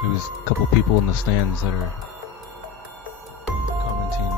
There's a couple people in the stands that are commenting,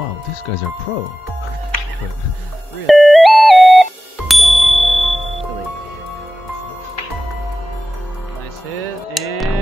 wow, these guys are pro. But really. Nice hit, and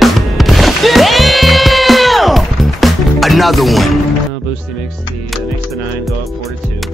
damn! Another one. Boosty makes the 9 go up 4-2.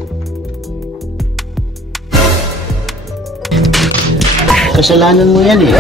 Kasalanan mo yan eh.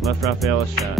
Left Rafael a shot.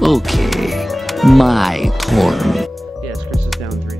Okay, my turn. Yes, Chris is down 3-2.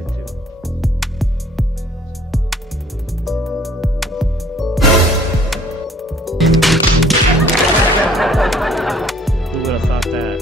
Who would have thought that?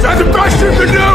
That's the best you can do!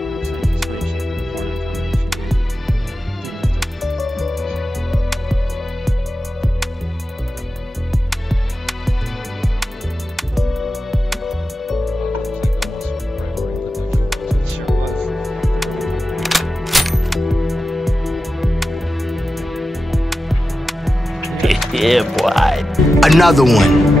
Yeah, boy. Another one.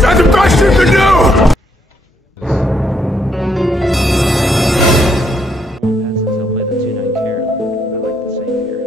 That's the best you can do! He'll play the 2-9 carry. I like the same here.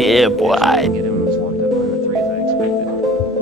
Yeah, boy. Get him locked up on the 3 as I expected. So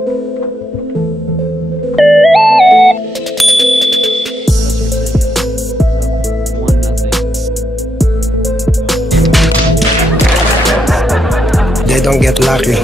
1-0. They don't get lucky.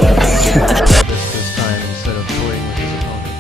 this time instead of toying with his opponent.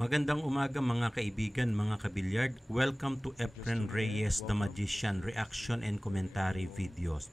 Magandang umaga mga kaibigan, mga kabilyard. Welcome to Efren Reyes the Magician reaction and commentary videos.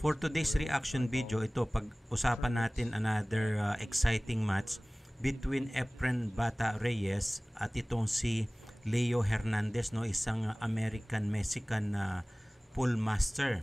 For today's reaction video, ito pag-usapan natin another exciting match between Efren Bata Reyes at itong si Leo Hernandez, no, isang American-Mexican pool master.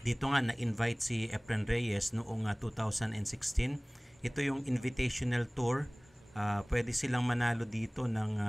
Dito nga na-invite si Efren Reyes noong 2016. Ito yung invitational tour. Pwede silang manalo dito ng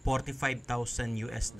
$45,000 US,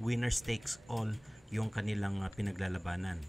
winner takes all yung kanilang pinaglalabanan.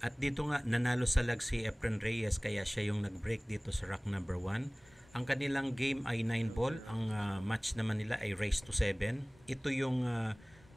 At dito nga nanalo sa lag si Efren Reyes, kaya siya yung nag-break dito sa rack number 1. Ang kanilang game ay 9 ball, ang match naman nila ay race to 7. Ito yung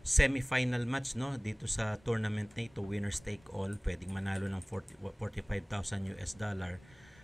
semi-final match, no, dito sa tournament na ito, winners take all, pwedeng manalo ng $45,000 US.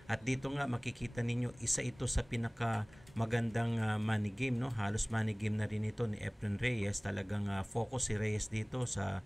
At dito nga makikita ninyo, isa ito sa pinaka magandang money game, no, halos money game na rin ito ni Efren Reyes. Talagang focus si Reyes dito sa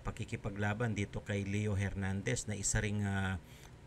pakikipaglaban dito kay Leo Hernandez na isa ring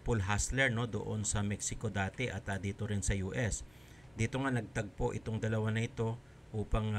pool hustler, no, doon sa Mexico dati at dito rin sa US. Dito nga nagtagpo itong dalawa na ito upang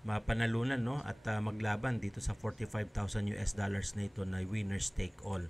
mapanalunan, no, at maglaban dito sa $45,000 US na ito na winners take all.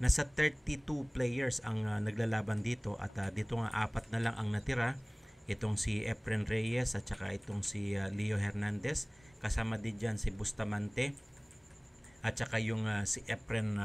Nasa 32 players ang naglalaban dito at dito nga 4 na lang ang natira. Itong si Efren Reyes at saka itong si Leo Hernandez. Kasama din dyan si Bustamante at saka yung si Efren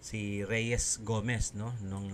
si Reyes Gomez, no, nung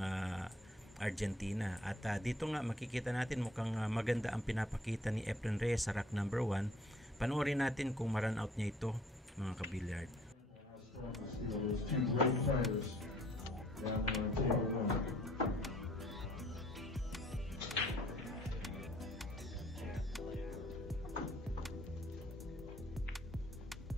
Argentina. At dito nga makikita natin mukhang maganda ang pinapakita ni Efren Reyes sa rack number 1. Panoorin natin kung ma-run out niya ito, mga kabilyard.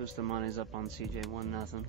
Bustamante is up on CJ 1-0.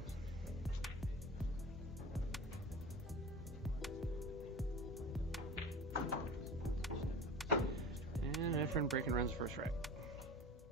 And Efren breaking runs first strike.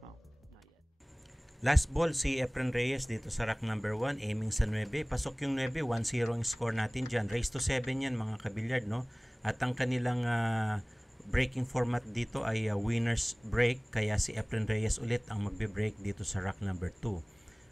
Oh, not yet. Last ball si Efren Reyes dito sa rack number 1, aiming sa 9. Pasok yung 9, 1-0 ang score natin dyan. Race to 7 yan mga kabilyard, no? At ang kanilang breaking format dito ay winner's break, kaya si Efren Reyes ulit ang magbe-break dito sa rack number 2.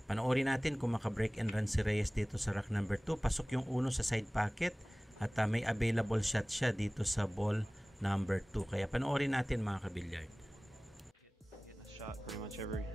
Panoorin natin kung maka-break and run si Reyes dito sa rack number 2. Pasok yung uno sa side pocket at may available shot siya dito sa ball number 2. Kaya panoorin natin mga kabilyard. Getting a shot pretty much every,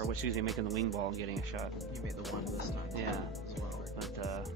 or excuse me, making the wing ball and getting a shot. You made the one this time. Yeah, As well. but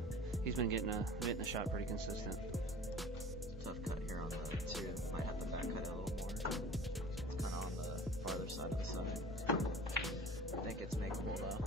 he's been getting a shot pretty consistent. Tough cut here on the two. Might have to back cut it a little more. It's kind of on the farther side of the side. I think it's makeable though.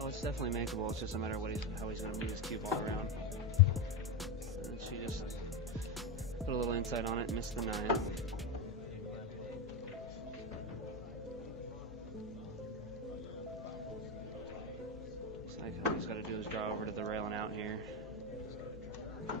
Oh, it's definitely makeable. It's just a matter of how he's going to move his cue ball around. And she just put a little inside on it and missed the 9. Looks like all he's got to do is draw over to the rail and out here. Well,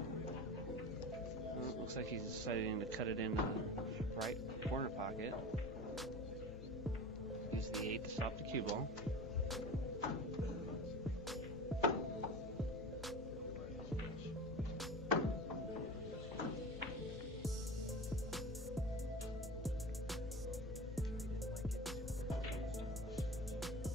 it looks like he's deciding to cut it in the right corner pocket. Use the 8 to stop the cue ball.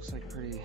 Looks like pretty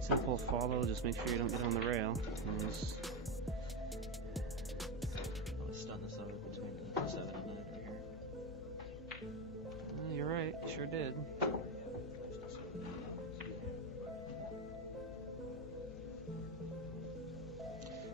simple follow. Just make sure you don't get on the rail. And just Stun this over between the 7 and 9 right here. You're right, sure did.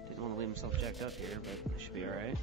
Didn't want to leave himself jacked up here, but it should be alright.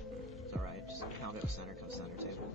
It's alright. Just pound it with center, come center table.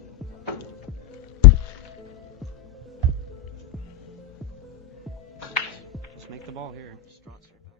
Just make the ball here. Just draw it straight back.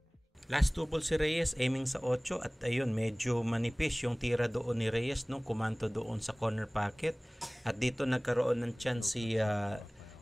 Last two ball si Reyes aiming sa 8 at ayun medyo manipis yung tira doon ni Reyes no, kumanto doon sa corner pocket at dito nagkaroon ng chance si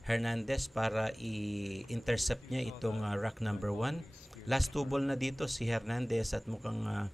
Hernandez para i-intercept niya itong rack number 1. Last two ball na dito si Hernandez at mukhang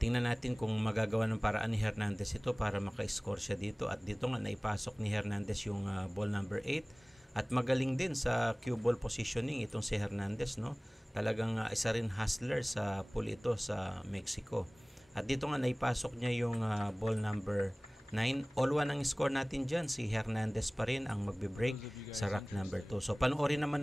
tingnan natin kung magagawa ng paraan ni Hernandez ito para maka-score siya dito at dito nga naipasok ni Hernandez yung ball number 8 at magaling din sa cue ball positioning itong si Hernandez no. Talagang isa rin hustler sa pool ito sa Mexico. At dito nga naipasok niya yung ball number 9. All one ang score natin dyan. Si Hernandez pa rin ang magbe-break sa rack number 2. So panoorin naman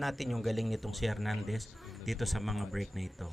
natin yung galing nitong si Hernandez dito sa mga break na ito.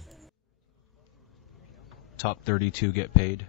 Top 32 get paid.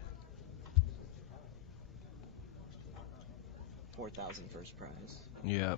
4,000 first prize. Yeah,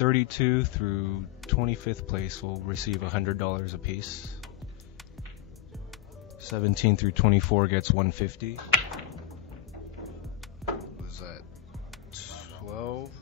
32 through 25th place will receive $100 apiece. 17 through 24 gets 150. Was that 12?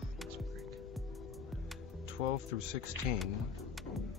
12 through 16.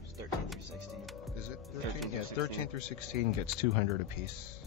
It's 13 through 16. Is it 13 13? Yeah, through 13 through 16 gets 200 apiece.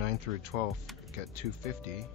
9 through 12 get 250.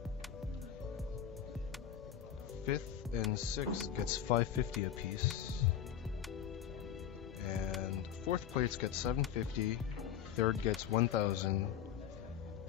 5th and 6th gets 550 apiece. And 4th place gets 750. 3rd gets 1,000.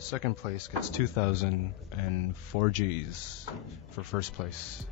2nd place gets 2,000 and 4 G's for 1st place.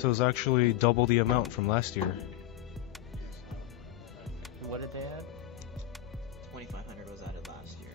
So it's actually double the amount from last year. What did they add? 2,500 was added last year.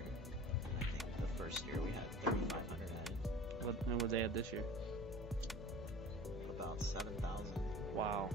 I think the first year we had 3,500 added. What did they add this year? About 7,000. Wow.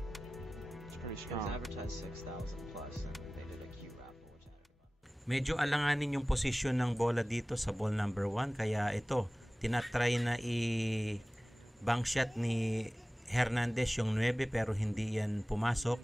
It's pretty It was strong. advertised 6,000 plus, and they did a Q raffle, which added about. Medyo alanganin yung posisyon ng bola dito sa ball number 1. Kaya ito, tinatry na i-bank shot ni Hernandez yung 9 pero hindi yan pumasok.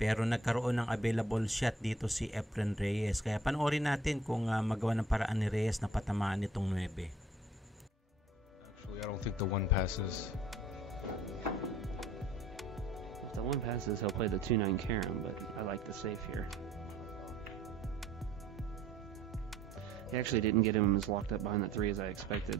Pero nagkaroon ng available shot dito si Efren Reyes. Kaya panoorin natin kung magawa ng paraan ni Reyes na patamaan itong 9. Actually, I don't think the 1 passes. If the 1 passes, he'll play the 2-9 carom, but I like the safe here. He actually didn't get him as locked up behind that 3 as I expected.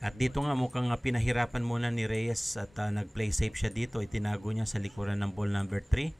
At dito nga mukhang pinahirapan muna ni Reyes at nag-play safe siya dito. Itinago niya sa likuran ng ball number 3.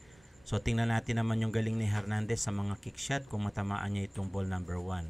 So tingnan natin naman yung galing ni Hernandez sa mga kick shot kung matamaan niya itong ball number 1.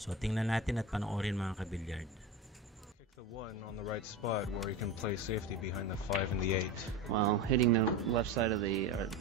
So tingnan natin at panoorin mga kabilyard. Pick the 1 on the right spot where he can play safety behind the 5 and the 8. Well, hitting the left side of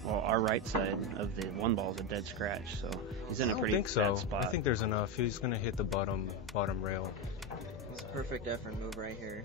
our right side of the 1 ball is a dead scratch, so he's in a I don't pretty think so. bad spot. I think there's enough. He's going to hit the bottom rail. It's a perfect Efren move right here.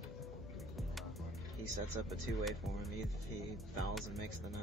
He sets up a two-way for him. If he fouls and makes the 9,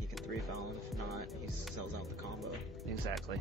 he can 3-foul, and if not, he sells out the combo. Exactly.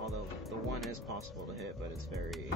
Although the 1 is possible to hit, but it's very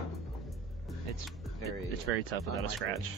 very tough without a unlikely. scratch.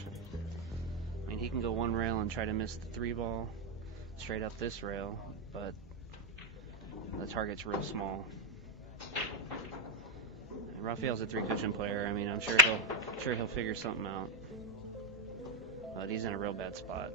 I mean, he can go 1 rail and try to miss the 3 ball straight up this rail, but the target's real small. And Rafael's a 3-cushion player. I mean, I'm sure he'll figure something out. But he's in a real bad spot.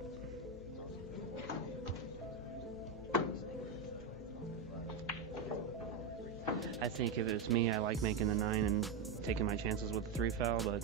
I think if it was me, I like making the 9 and taking my chances with the 3-foul, but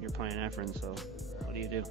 you're playing Efren, so what do you do?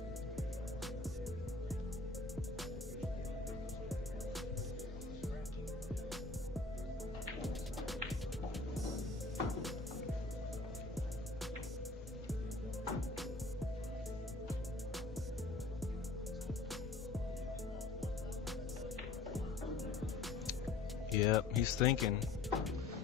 Yep, he's thinking.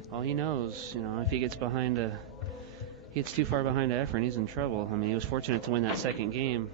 Well, he knows, if he gets too far behind Efren, he's in trouble. I mean, he was fortunate to win that second game.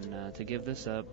And to give this up.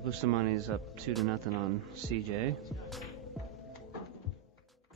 Bustamante's up 2-0 on CJ.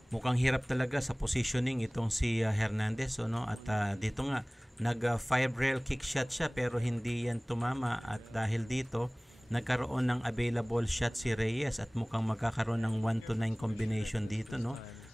Mukhang hirap talaga sa positioning itong si Hernandez, at dito nga nag 5 rail kick shot siya pero hindi yan tumama, at dahil dito nagkaroon ng available shot si Reyes at mukhang magkakaroon ng 1-9 combination dito,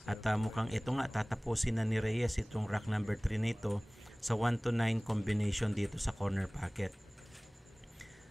at mukhang ito nga tatapusin na ni Reyes itong rack number 3 nito sa 1-9 combination dito sa corner pocket.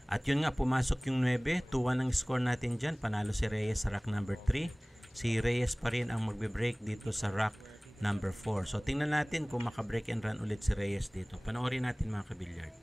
At yun nga, pumasok yung 9, 2-1 ang score natin dyan, panalo si Reyes sa rack number 3. Si Reyes pa rin ang magbe-break dito sa rack number 4. So tingnan natin kung maka-break and run ulit si Reyes dito. Panoorin natin mga kabilyard.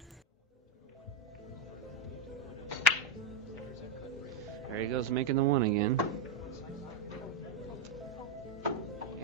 There he goes, making the 1 again.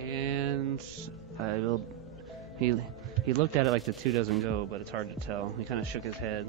And he looked at it like the 2 doesn't go, but it's hard to tell. He kind of shook his head.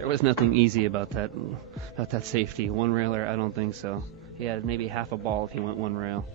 There was nothing easy about that safety. 1 railer, I don't think so. He had maybe half a ball if he went 1 rail.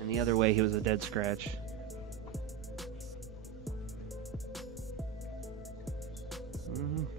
And the other way, he was a dead scratch.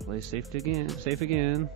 Play safe again.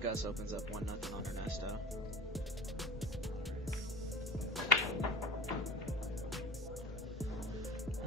Gus opens up 1-0 on Ernesto.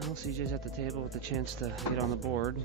Well, CJ's at the table with the chance to get on the board.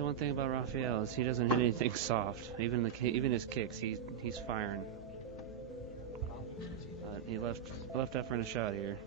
One thing about Rafael is he doesn't hit anything soft. Even his kicks, he's firing. He left Efren a shot here.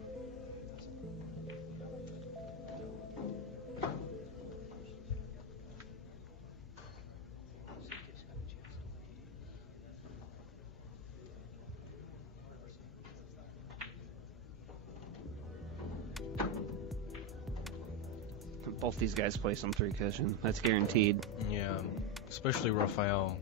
Both these guys play some 3-cushion. That's guaranteed. Yeah, especially Rafael.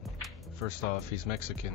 First off, he's Mexican,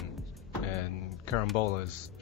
and Carambola's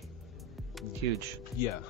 huge. Yeah.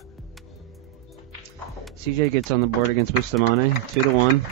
CJ gets on the board against Bustamante, 2-1.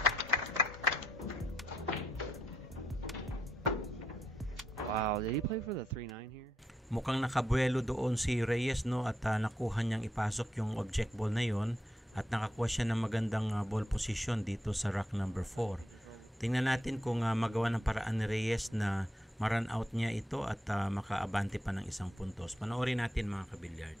Wow, did he play for the 3-9 here? Mukhang nakabuelo doon si Reyes, at nakuha niyang ipasok yung object ball na yon. At nakakuha siya ng magandang ball position dito sa rack number 4. Tingnan natin kung magawa ng paraan ni Reyes na ma-run out niya ito at makaabante pa ng 1 puntos. Panoorin natin mga kabilyard.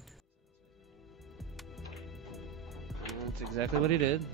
That's exactly what he did.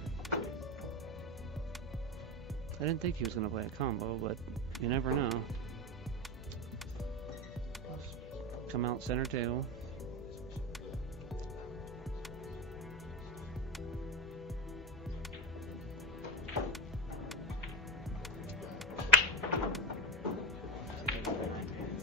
I didn't think he was going to play a combo, but you never know. Come out center table.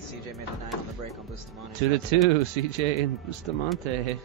CJ made the 9 on the break on Bustamante. 2-2, CJ and Bustamante.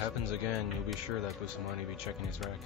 happens again, you'll be sure that Bustamante will be checking his rack.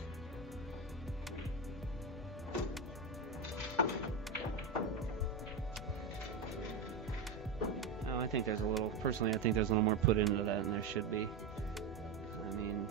Oh, I think there's a little, personally, I think there's a little more put into that than there should be. I mean,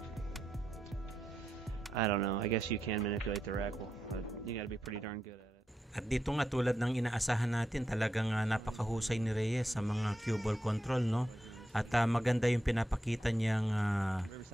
I don't know. I guess you can manipulate the rack, but you gotta be pretty darn good at it. At dito nga tulad ng inaasahan natin, talagang napakahusay ni Reyes sa mga cue ball control, no? At maganda yung pinapakita niyang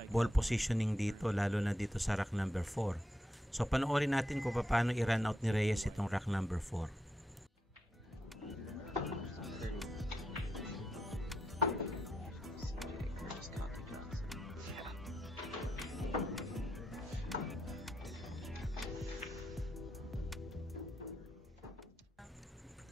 ball positioning dito, lalo na dito sa rack number 4. So panoorin natin kung paano i-run out ni Reyes itong rack number 4.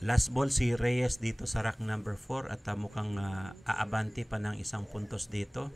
Last ball si Reyes dito sa rack number 4 at mukhang aabante pa ng isang puntos dito.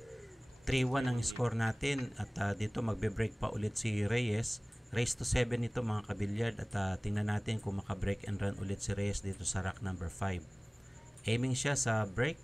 3-1 ang score natin at dito magbe-break pa ulit si Reyes. Race to 7 ito mga kabilyard at tingnan natin kung maka-break and run ulit si Reyes dito sa rack number 5. Aiming siya sa break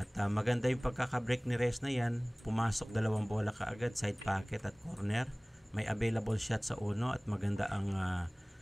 at maganda yung pagkaka-break ni Reyes na yan. Pumasok dalawang bola kaagad, side pocket at corner. May available shot sa uno at maganda ang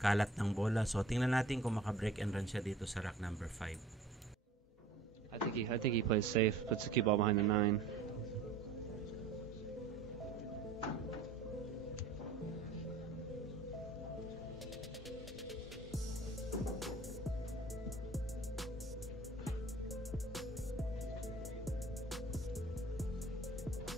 kalat ng bola. So tingnan natin kung maka-break and run siya dito sa rack number 5. I think he plays safe, puts the cue ball behind the 9.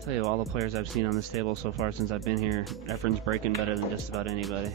Tell you, all the players I've seen on this table so far since I've been here, Efren's breaking better than just about anybody.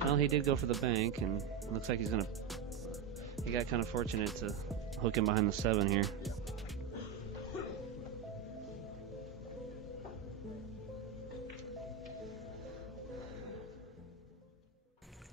Well, he did go for the bank, and it looks like he got kind of fortunate to hook him behind the 7 here.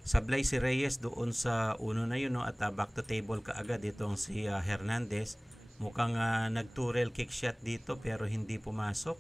Sablay si Reyes doon sa uno na yun, no? At back to table kaagad itong si Hernandez. Mukhang nag-2-rail kick shot dito pero hindi pumasok.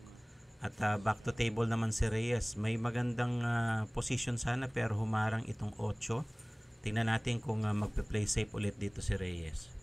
At back to table naman si Reyes. May magandang position sana pero humarang itong 8. Tingnan natin kung magpe-play safe ulit dito si Reyes.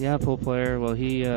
Yeah, pool player. Well, he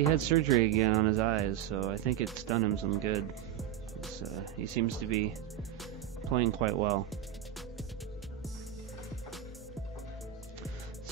had surgery again on his eyes, so I think it's done him some good. He seems to be playing quite well.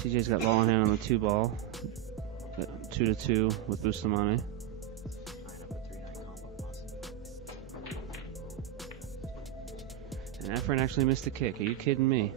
CJ's got ball in hand on the 2 ball. 2-2 with Bustamante. And Efren actually missed the kick. Are you kidding me?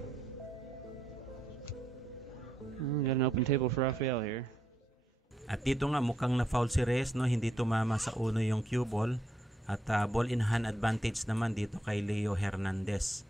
Got an open table for Rafael here. At dito nga mukhang na-foul si Reyes, no? Hindi tumama sa uno yung cue ball. At ball in hand advantage naman dito kay Leo Hernandez.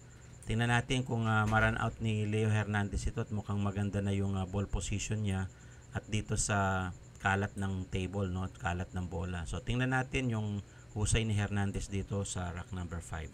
Tingnan natin kung ma-run out ni Leo Hernandez ito at mukhang maganda na yung ball position niya at dito sa kalat ng table, no? Kalat ng bola. So tingnan natin yung husay ni Hernandez dito sa rack number 5.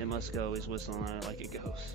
It must go. He's whistling on it like it goes.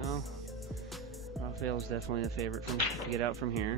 Well, Rafael's definitely the favorite to get out from here.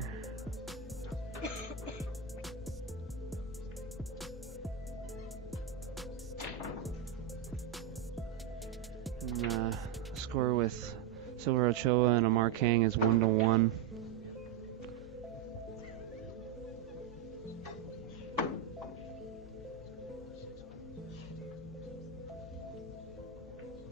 And, score with Silver Ochoa and Amar Kang is 1-1.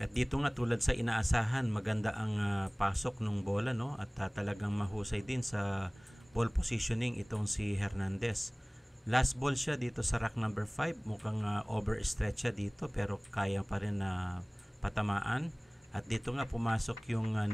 At dito nga tulad sa inaasahan, maganda ang pasok ng bola, no? At talagang mahusay din sa ball positioning itong si Hernandez. Last ball siya dito sa rack number 5. Mukhang overstretch siya dito pero kaya pa rin na patamaan. At dito nga pumasok yung 9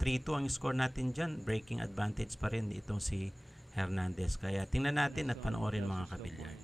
3-2 ang score natin dyan. Breaking advantage pa rin itong si Hernandez. Kaya tingnan natin at panoorin mga kabilyard.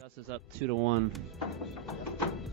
Gus is up 2-1.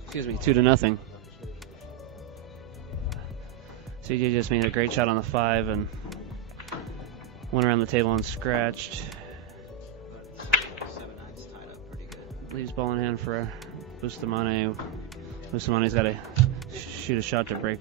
Excuse me, 2-0. CJ just made a great shot on the 5 and went around the table and scratched. 7-9's tied up pretty good. Leaves ball in hand for Bustamante. Bustamante's got to shoot a shot to break.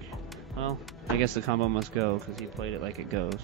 Well, I guess the combo must go because he played it like it goes.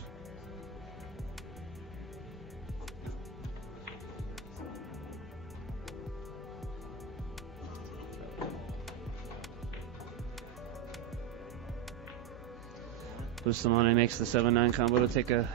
Bustamante makes the 7-9 combo to take a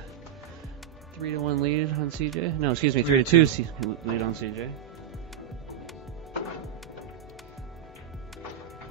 3-1 lead on CJ. No, excuse me, 3-2 lead on CJ.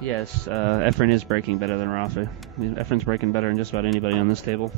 Yes, Efren is breaking better than Rafa. I mean, Efren's breaking better than just about anybody on this table.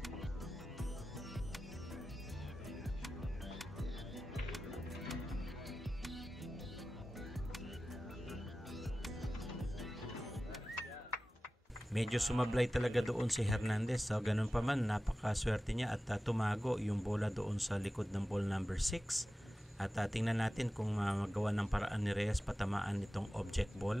Medyo sumablay talaga doon si Hernandez. So, ganun pa man, napakaswerte niya at tumago yung bola doon sa likod ng ball number 6. At tingnan natin kung magawa ng paraan ni Reyes patamaan itong object ball.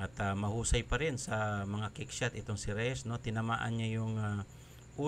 At mahusay pa rin sa mga kick shot itong si Reyes. No? Tinamaan niya yung 1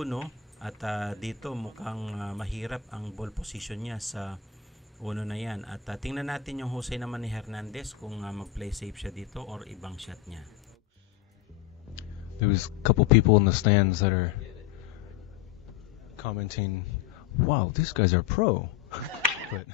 at dito mukhang mahirap ang ball position niya sa 1 na yan. At tingnan natin yung husay naman ni Hernandez kung mag-play safe siya dito or ibang shot niya. There was a couple people in the stands that are commenting, "Wow, these guys are pro." But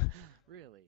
Really?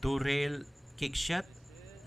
2-rail kick shot.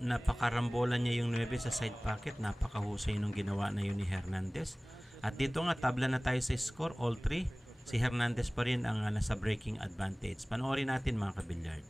Napakarambola niya yung 9 sa side pocket. Napakahusay nung ginawa na yun ni Hernandez. At dito nga, tabla na tayo sa score. All 3. Si Hernandez pa rin ang nasa breaking advantage. Panoorin natin mga kabilyard.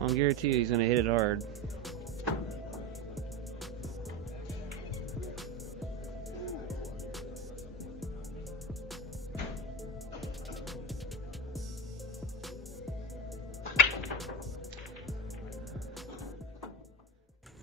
Well, I guarantee you he's going to hit it hard.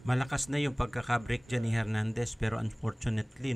Malakas na yung pagkaka-break dyan ni Hernandez pero unfortunately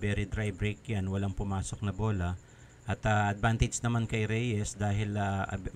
very dry break yan, walang pumasok na bola at advantage naman kay Reyes dahil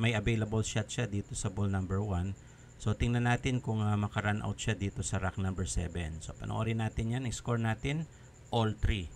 may available shot siya dito sa ball number 1. So tingnan natin kung maka-run out siya dito sa rack number 7. So panoorin natin yan, score natin all 3.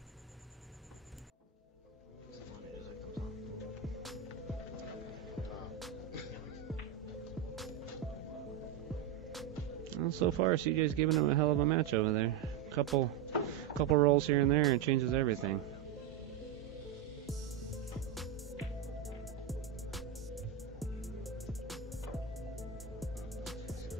Well, so far, CJ's giving him a hell of a match over there. Couple rolls here and there, and changes everything.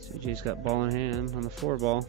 CJ's got ball in hand on the 4 ball.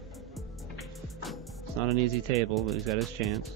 It's not an easy table, but he's got his chance.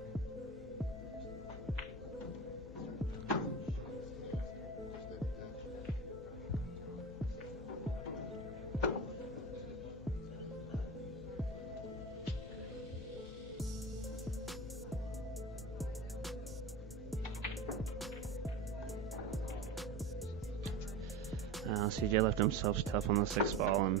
CJ left himself tough on the 6 ball and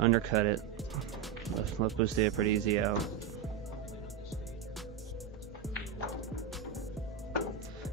undercut it. Left Buste a pretty easy out.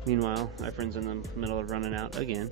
Meanwhile, Efren's in the middle of running out again.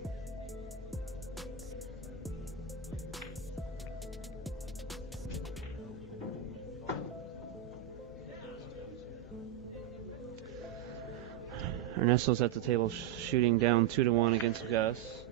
Ernesto's at the table shooting down 2-1 against Gus.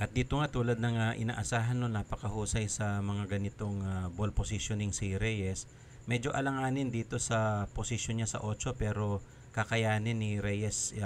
At dito nga tulad ng inaasahan no, napakahusay sa mga ganitong ball positioning si Reyes. Medyo alanganin dito sa posisyon niya sa 8 pero kakayanin ni Reyes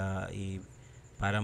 para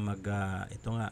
ito nga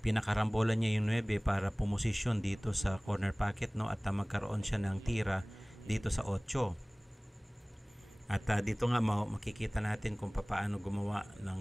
pinakarambola niya yung 9 para pumosisyon dito sa corner pocket no, at magkaroon siya ng tira dito sa 8. At dito nga makikita natin kung paano gumawa ng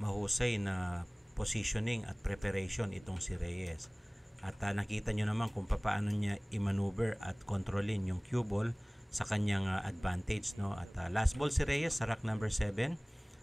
mahusay na positioning at preparation itong si Reyes. At nakita nyo naman kung paano niya i-maneuver at kontrolin yung cue ball sa kanyang advantage no. At last ball si Reyes sa rack number 7.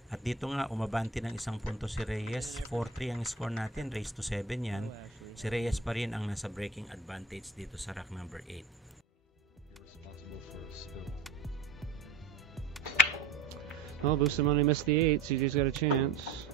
At dito nga umabante ng isang punto si Reyes. 4-3 ang score natin, raised to 7 yan. Si Reyes pa rin ang nasa breaking advantage dito sa rack number 8. Well, Bustamante missed the 8. CJ's got a chance.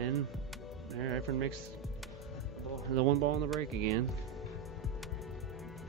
And there, Efren makes the 1 ball on the break again.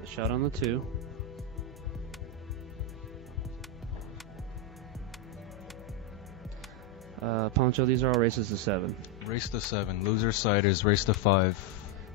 A shot on the 2. Poncho, these are all races to 7. Race to 7. Loser side is race to 5.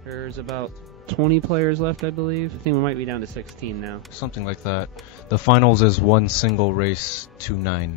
There's about 20 players left, I believe. I think we might be down to 16 now. Something like that. The finals is 1 single race to 9.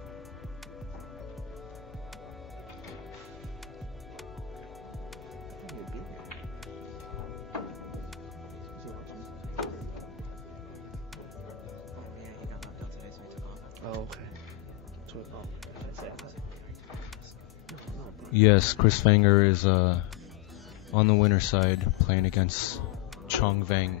Yes, Chris Fanger is on the winner's side playing against Chong Vang.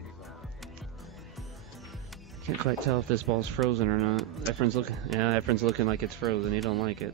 Can't quite tell if this ball's frozen or not. Efren's looking like it's frozen. He don't like it.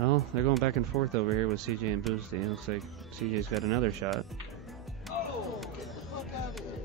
Well, they're going back and forth over here with CJ and Boosty. It looks like CJ's got another shot.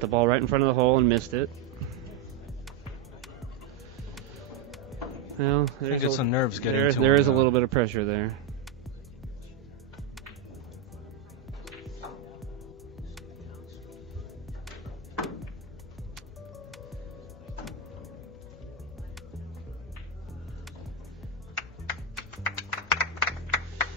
The ball right in front of the hole and missed it. Well, I think it's some nerves getting to him. There is a little bit of pressure there.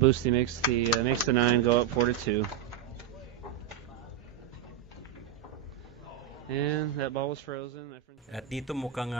Boosty makes the 9 go up 4-2. And that ball was frozen. At dito mukhang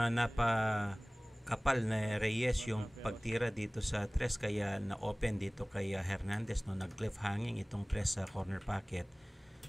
kapal na Reyes yung pagtira dito sa 3 kaya na-open dito kay Hernandez no, nag-cliff hanging itong 3 sa corner pocket.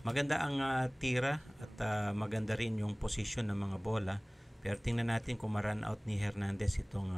Maganda ang tira at maganda rin yung position ng mga bola. Pero tingnan natin kung ma-run out ni Hernandez itong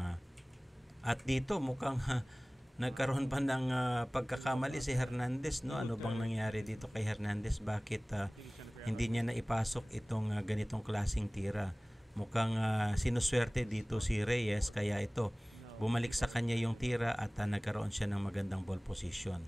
at dito mukhang nagkaroon pa ng pagkakamali si Hernandez no. Ano bang nangyari dito kay Hernandez? Bakit hindi niya naipasok itong ganitong klaseng tira? Mukhang sinuswerte dito si Reyes kaya ito bumalik sa kanya yung tira at nagkaroon siya ng magandang ball position.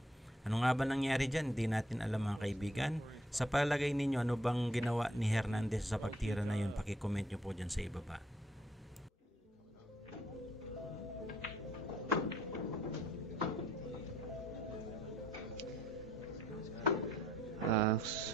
Ano nga ba nangyari dyan? Hindi natin alam mga kaibigan. Sa palagay ninyo, ano bang ginawa ni Hernandez sa pagtira na yun? Paki-comment nyo po dyan sa ibaba.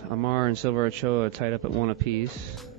Amar and Silver Ochoa tied up at 1 apiece.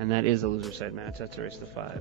And that is a loser side match. That's a race to 5.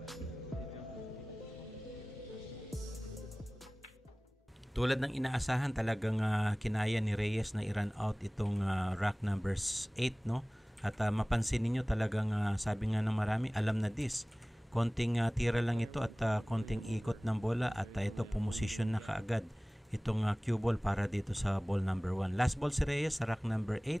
Tulad ng inaasahan, talagang kinaya ni Reyes na i-run out itong rack numbers 8 no. At mapansin niyo talagang sabi nga ng marami, alam na this. Konting tira lang ito at konting ikot ng bola at ito pumosisyon na kaagad itong cue ball para dito sa ball number 1. Last ball si Reyes sa rack number 8.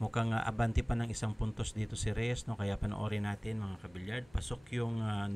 Mukhang abante pa ng isang puntos dito si Reyes no, kaya panoorin natin mga kabilyard. Pasok yung 9,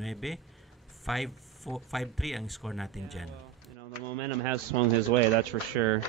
5-3 ang score natin dyan. The momentum has swung his way, that's for sure.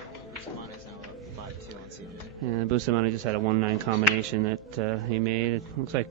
And Bustamante just had a 1-9 combination that he made. It looks like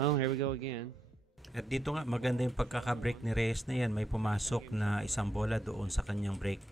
oh, here we go again. At dito nga maganda yung pagkaka-break ni Reyes na yan. May pumasok na isang bola doon sa kanyang break.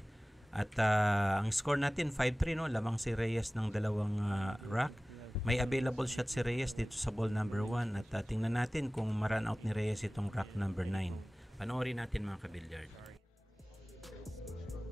At ang score natin 5-3 no, lamang si Reyes ng dalawang rack. May available shot si Reyes dito sa ball number 1 at tingnan natin kung ma-run out ni Reyes itong rack number 9. Panoorin natin mga kabilyard.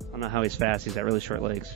I don't know how he's fast. He's got really short legs.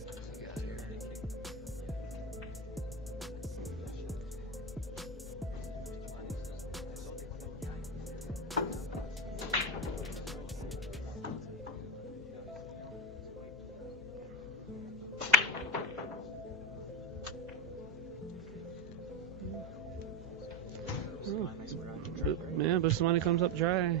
Yeah, Bustamante comes up dry.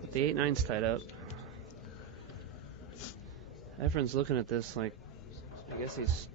But the 8-9's tied up. Efren's looking at this like, I guess he's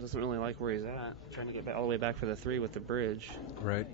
doesn't really like where he's at. Trying to get all the way back for the 3 with the bridge. Right.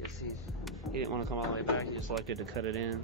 Guess he didn't want to come all the way back. He just elected to cut it in.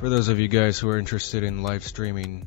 For those of you guys who are interested in live streaming,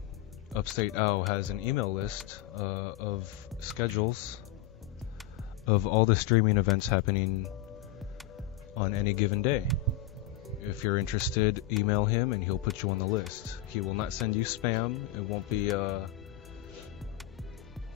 Upstate Owl has an email list of schedules of all the streaming events happening on any given day. If you're interested, email him and he'll put you on the list. He will not send you spam. It won't be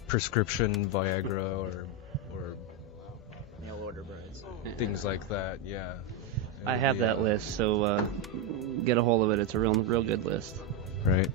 prescription Viagra or Mail order brides. things like that. Yeah. I have that list, so get a hold of it. It's a real good list. Right.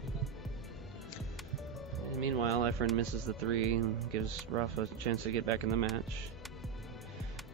And meanwhile, Efren misses the 3 and gives Ruff a chance to get back in the match.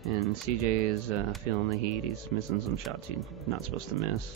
And CJ is feeling the heat. He's missing some shots he's not supposed to miss.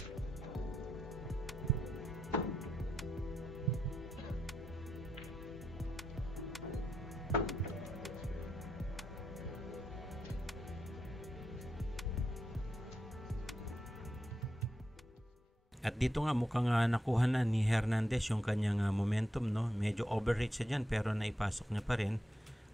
At dito nga mukhang nakuha na ni Hernandez yung kanyang momentum, no? Medyo overreach siya dyan pero naipasok niya pa rin.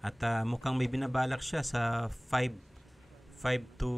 At mukhang may binabalak siya sa 5 to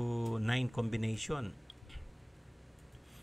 9 combination.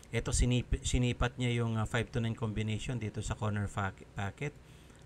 Ito sinipat niya yung 5 to 9 combination dito sa corner packet.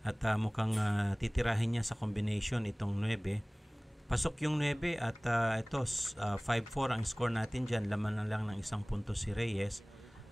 At mukhang titirahin niya sa combination itong 9. Pasok yung 9 at ito 5-4 ang score natin dyan. Laman na lang ng isang punto si Reyes.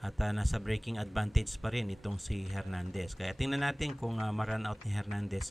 At nasa breaking advantage pa rin itong si Hernandez. Kaya tingnan natin kung ma-run out ni Hernandez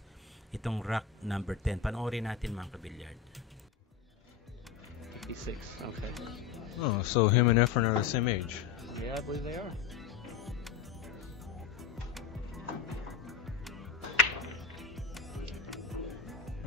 itong rack number 10. Panoorin natin mga kabilyard. 56, okay. Oh, so him and Efren are the same age. Yeah, I believe they are.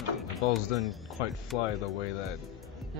The balls didn't quite fly the way that...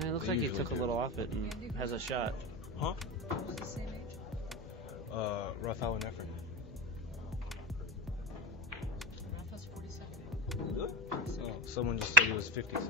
Yeah, it looks They like he usually took a do. little off it and has a shot. Huh? Rafael and Efren. Oh, someone just said he was 56.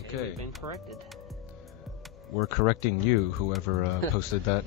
Okay. We've been corrected. We're correcting you, whoever posted that.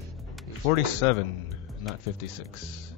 47, not 56.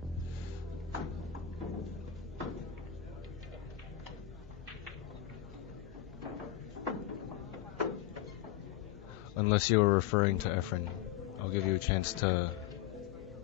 Unless you were referring to Efren, I'll give you a chance to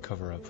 cover up.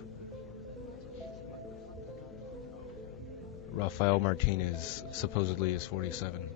Rafael Martinez supposedly is 47.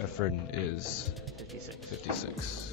Efren is 56.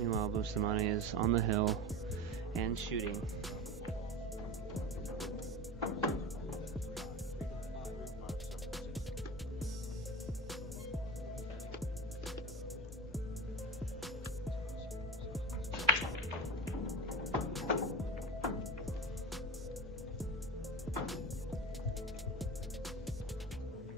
Meanwhile, Bustamante is on the hill and shooting.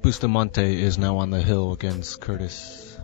Bustamante is now on the hill against Curtis.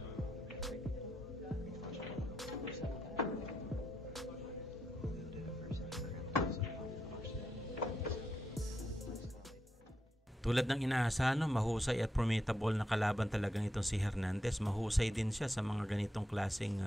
Tulad ng inaasahan, mahusay at formidable na kalaban talagang itong si Hernandez. Mahusay din siya sa mga ganitong klaseng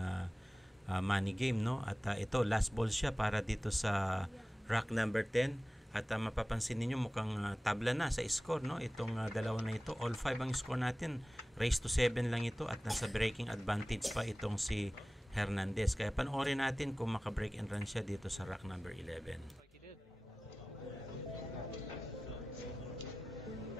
money game, no? At ito, last ball siya para dito sa rack number 10. At mapapansin niyo mukhang tabla na sa score, no? Itong dalawa na ito, all 5 ang score natin. Race to 7 lang ito at nasa breaking advantage pa itong si Hernandez. Kaya panoorin natin kung maka-break and run siya dito sa rack number 11.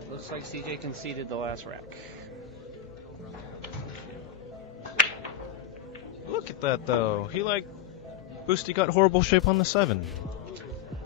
Looks like CJ conceded the last rack. Look at that though. He Boosty got horrible shape on the 7.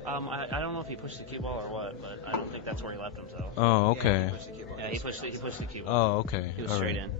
I don't know if he pushed the cue ball or what, but I don't think that's where he left himself. Oh, okay. Yeah, he pushed the cue ball. Oh, okay. He was All straight right. in.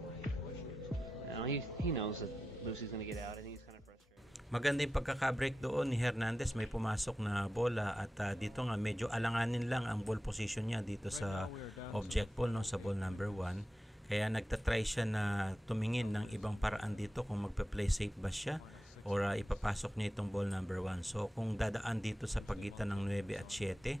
Now he knows that Lucy's gonna get out, and he's kind of frustrated. Maganda yung pagkaka-break doon ni Hernandez. May pumasok na bola at dito nga medyo alanganin lang ang ball position niya dito sa object ball, no, sa ball number 1. Kaya nagtatry siya na tumingin ng ibang paraan dito kung magpe-play safe ba siya or ipapasok niya itong ball number 1. So kung dadaan dito sa pagitan ng 9 at 7,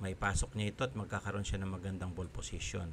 may pasok niya ito at magkakaroon siya ng magandang ball position.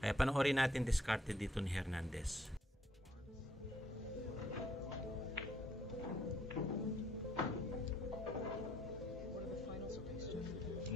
Kaya panoorin natin discarded dito ni Hernandez.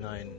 Nine.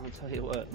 I'll tell you what,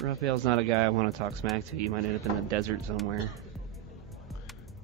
Rafael's not a guy I want to talk smack to. You might end up in the desert somewhere.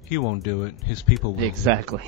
He won't do it. His people will. Exactly.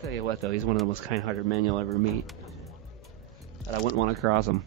Tell you what, though, he's one of the most kind-hearted men you'll ever meet. But I wouldn't want to cross him.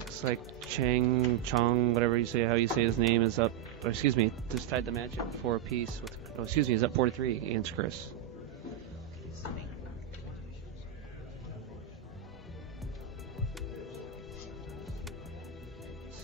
Looks like Chong, whatever you say, how you say his name, is up. Or excuse me, just tied the match at 4 apiece. He's up 4-3 against Chris.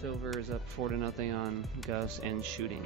Silver is up 4-0 on Gus and shooting.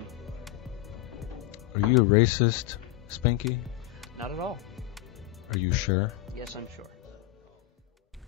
Are you a racist, Spanky? Not at all. Are you sure? Yes, I'm sure.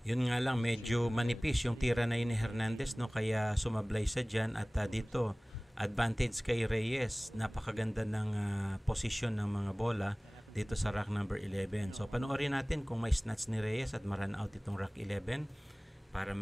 Yun nga lang, medyo manipis yung tira na yun ni Hernandez, no? Kaya sumablay siya dyan at dito, advantage kay Reyes. Napakaganda ng posisyon ng mga bola dito sa rack number 11. So panoorin natin kung may snatch ni Reyes at ma-run out itong rack 11 para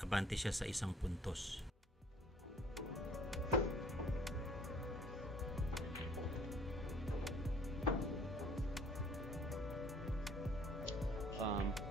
abante siya sa isang puntos.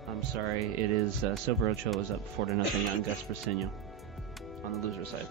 I'm sorry, it is Silver Ocho is up 4-0 on Gus Briseño on the loser side.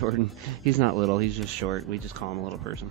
Jordan, he's not little, he's just short. We just call him a little person.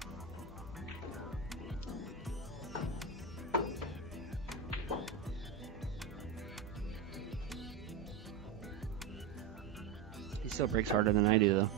He still breaks harder than I do, though.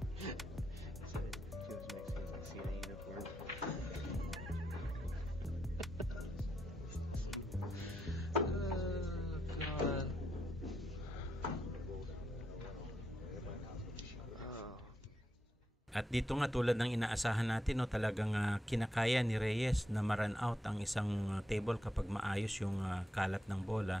At dito nga tulad ng inaasahan natin, no, talagang kinakaya ni Reyes na ma-run out ang isang table kapag maayos yung kalat ng bola.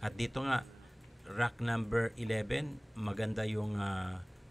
At dito nga rack number 11, maganda yung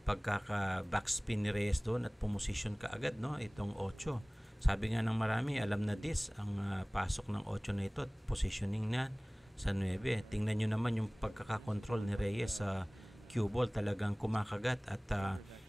pagkaka-backspin ni Reyes doon at pumosisyon ka agad, no, itong 8. Sabi nga ng marami, alam na this ang pasok ng 8 na ito at positioning na sa 9. Tingnan nyo naman yung pagkakakontrol ni Reyes sa cue ball, talagang kumakagat at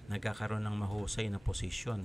nagkakaroon ng mahusay na posisyon.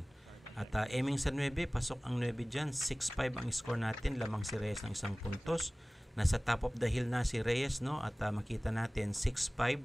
At aiming sa 9, pasok ang 9 dyan. 6-5 ang score natin, lamang si Reyes ng isang puntos. Nasa top of the hill na si Reyes, no? At makita natin 6-5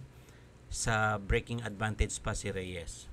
sa breaking advantage pa si Reyes.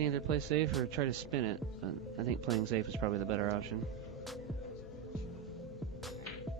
can either play safe or try to spin it, but I think playing safe is probably the better option.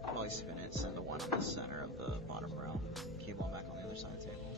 Always spin it, send the one in the center of the bottom row. Keep one back on the other side of the table.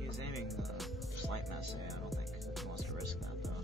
He's aiming the slight mess. I don't think he wants to risk that though.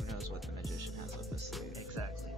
Who knows what the magician has up his sleeve? Exactly.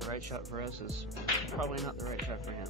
The right shot for us is probably not the right shot for him.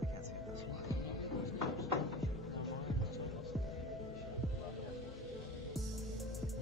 I can't see this one.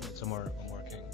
It's a more king.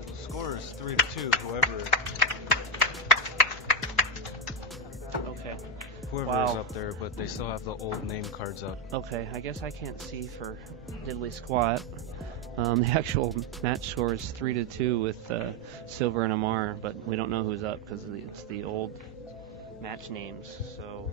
The score is 3-2. Okay. Whoever Wow. is up there, but they still have the old name cards up. Okay, I guess I can't see for diddly squat. The actual match score is 3-2 with Silver and Amar, but we don't know who's up because it's the old match names. So,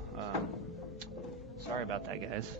sorry about that, guys.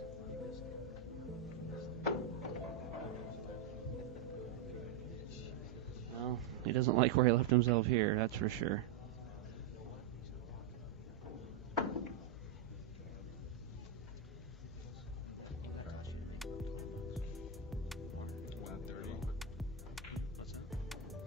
Well, he doesn't like where he left himself here, that's for sure.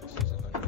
This is 100.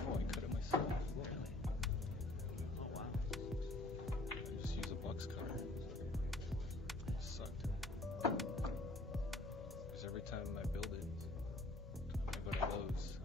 Oh, I cut it myself. I just use a box cutter. Sucked. Because every time I build it, I go to Lowe's.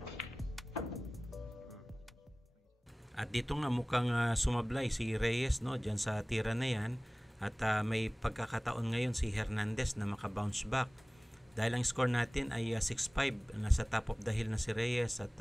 At dito nga mukhang sumablay si Reyes, no, dyan sa tira na yan. At may pagkakataon ngayon si Hernandez na makabounce back. Dahil ang score natin ay 6-5. Nasa top of the hill na si Reyes at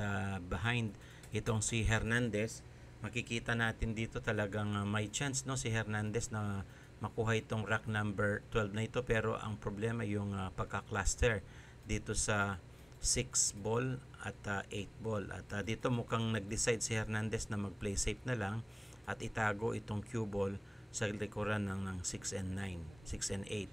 behind itong si Hernandez. Makikita natin dito talagang may chance, no, si Hernandez na makuha itong rack number 12 na ito. Pero ang problema yung pagka-cluster dito sa 6 ball at 8 ball. At dito mukhang nag-decide si Hernandez na mag-play safe na lang at itago itong cue ball sa likuran ng 6 and 9, 6 and 8.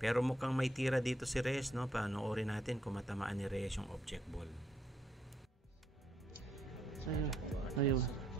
Pero mukhang may tira dito si Reyes, no? Panoorin natin kung matamaan ni Reyes yung object ball.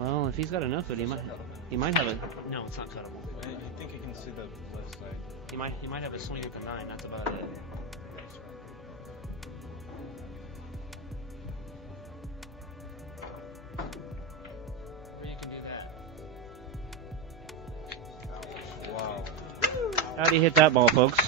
Well, if he's got enough of it, he might have it. No, it's not cuttable. I think you can see the left side. He might have a swing at the 9. That's about it. You can do that. Wow. How do you hit that ball, folks?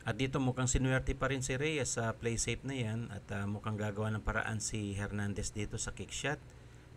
At dito mukhang sinuwerte pa rin si Reyes sa play safe na yan at mukhang gagawa ng paraan si Hernandez dito sa kick shot.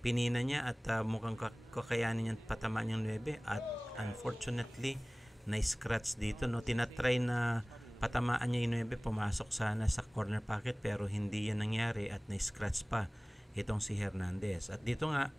Pinina niya at mukhang kakayanin niya patamaan yung 9 at unfortunately na-scratch dito, no. Tinatry na patamaan niya yung 9, pumasok sana sa corner pocket pero hindi yan nangyari at na-scratch pa itong si Hernandez. At dito nga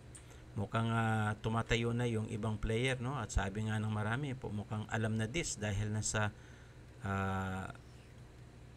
mukhang tumatayo na yung ibang player, no, at sabi nga ng marami mukhang alam na this dahil nasa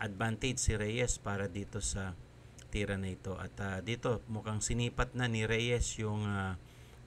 advantage si Reyes para dito sa tira na ito. At dito mukhang sinipat na ni Reyes yung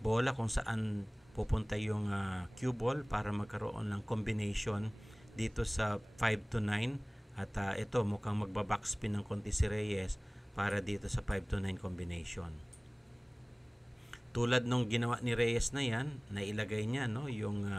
bola kung saan pupunta yung cue ball para magkaroon ng combination dito sa 5 to 9. At ito mukhang magbabackspin ng konti si Reyes para dito sa 5 to 9 combination. Tulad nung ginawa ni Reyes na yan, nailagay niya, no, yung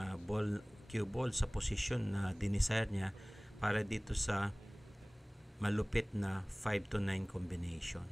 cue ball sa position na dinesire niya para dito sa malupit na 5 to 9 combination.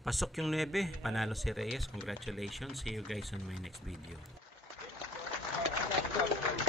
Pasok yung 9, panalo si Reyes. Congratulations. See you guys on my next video.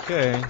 Okay.